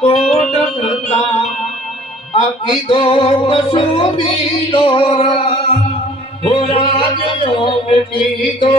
કોડતા આખી દો કસુબી દોરા હો રાજ યોગ કીધો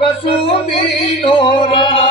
કસુબી દોરા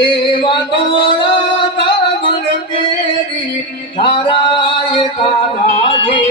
એવા દોરા દામન તેરી ધારાએ તારાએ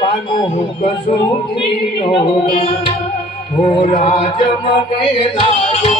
પાનો કસુબી દોરા હો રાજ મને લાગો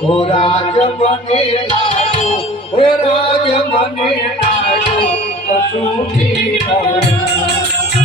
હો રાજ મને લાગો હો રાજ મને લાગો કસુબી દોરા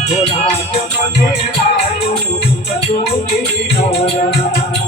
હો રાજ મને લાગો કસુબી દોરા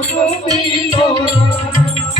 કસુબી દોરા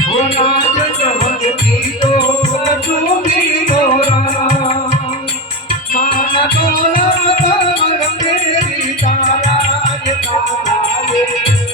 હો રાજ યોગ કીધો કસુબી દોરા માના દોરા તાર તેરી તારાએ તારાએ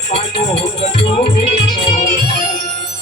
પાનો કસુબી દોરા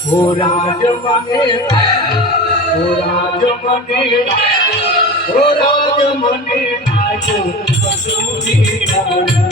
હો રાજ મને હો રાજ મને હો રાજ મને લાગો કસુબી દોરા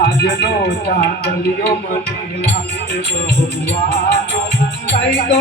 આજનો ચાંદલિયો મને લાગે બહુવાનો કઈ દો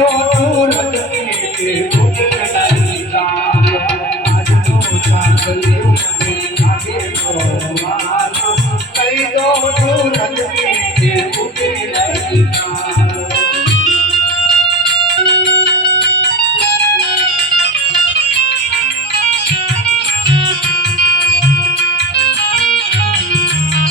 આજનો ચાંદલિયો મને લાગે બહુવાનો કઈ દો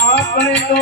આપણે તો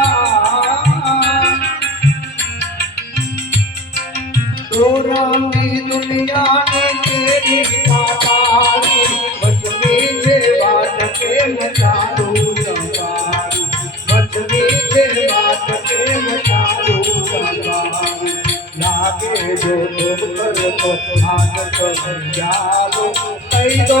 રંગી દુનિયાને તેરી પાતાળી વચની જે વાત કે મચારું સંભાળી વચની જે વાત કે મચારું સંભાળી લાગે જો કરતો હાથ સમજાવો કઈ દો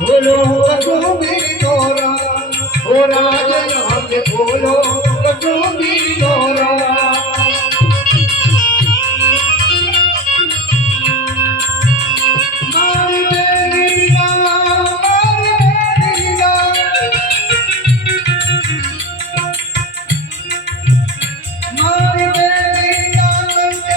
बोलो कसूबी दौरा हो राज योग बोलो कसूबी दौरा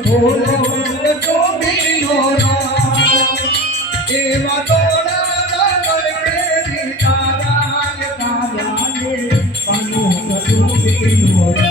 बोलो कसूबी दौरा एवा दौरा तेरी ताराए ताराए पानो कसूबी दौरा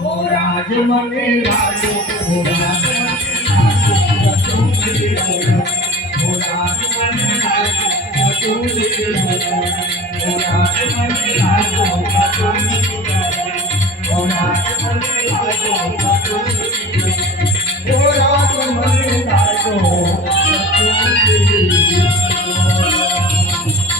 हो राज मने लागे हो राज मने लागे कसूबी दौरा हो राज मने કસૂર ઓ રાજ મને લાગો કસૂર